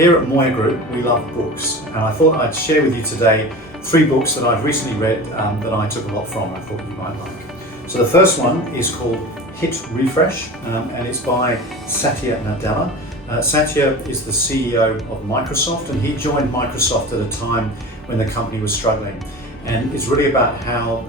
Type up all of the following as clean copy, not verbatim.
Here at Moir Group, we love books, and I thought I'd share with you today 3 books that I've recently read that I took a lot from and I thought you might like. So the first one is called Hit Refresh, and it's by Satya Nadella. Satya is the CEO of Microsoft, and he joined Microsoft at a time when the company was struggling. And it's really about how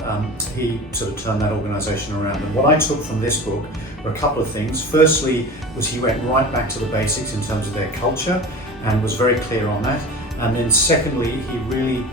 he sort of turned that organization around. And what I took from this book were a couple of things. Firstly, was he went right back to the basics in terms of their culture and was very clear on that. And then secondly, he really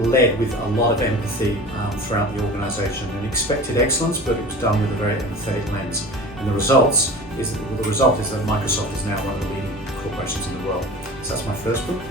led with a lot of empathy throughout the organization and expected excellence, but it was done with a very empathetic lens. And the result is that Microsoft is now one of the leading corporations in the world. So that's my first book.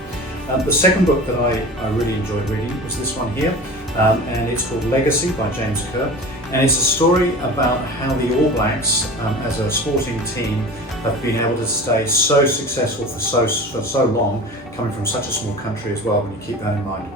The second book that I really enjoyed reading was this one here, and it's called Legacy by James Kerr. And it's a story about how the All Blacks, as a sporting team, have been able to stay so successful for so long, coming from such a small country as well, when you keep that in mind.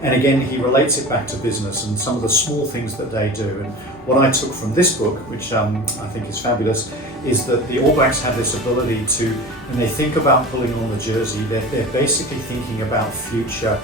And again, he relates it back to business and some of the small things that they do. And what I took from this book, which I think is fabulous, is that the All Blacks have this ability to, when they think about pulling on the jersey, they're basically thinking about future,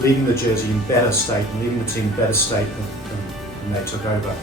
leaving the jersey in better state and leaving the team in better state than they took over.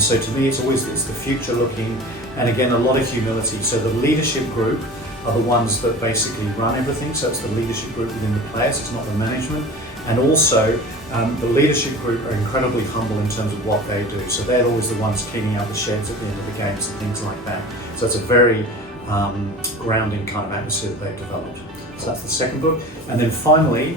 So to me, it's the future looking, and again, a lot of humility. So the leadership group are the ones that basically run everything. So it's the leadership group within the players, it's not the management. And also, the leadership group are incredibly humble in terms of what they do. So they're always the ones cleaning out the sheds at the end of the games and things like that. So it's a very grounding kind of atmosphere that they've developed. So that's the second book. And then finally,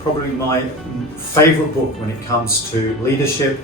probably my favorite book when it comes to leadership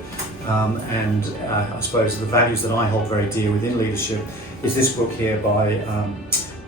and I suppose the values that I hold very dear within leadership is this book here by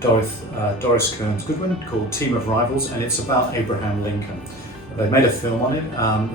Doris Kearns Goodwin called Team of Rivals, and it's about Abraham Lincoln. They made a film on it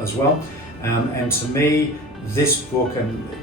as well, and to me this book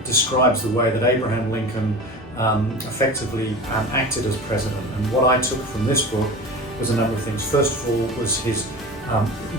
describes the way that Abraham Lincoln effectively acted as president. And what I took from this book was a number of things. First of all was his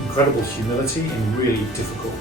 incredible humility in really difficult,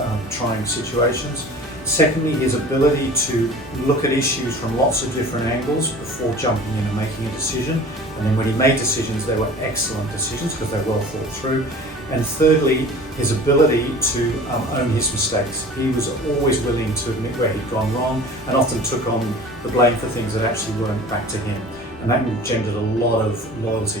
trying situations. Secondly, his ability to look at issues from lots of different angles before jumping in and making a decision. And then when he made decisions, they were excellent decisions because they were well thought through. And thirdly, his ability to own his mistakes. He was always willing to admit where he'd gone wrong and often took on the blame for things that actually weren't back to him. And that engendered a lot of loyalty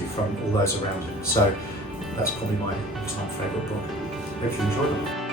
from all those around him. So that's probably my all-time favourite book. Hope you enjoyed it.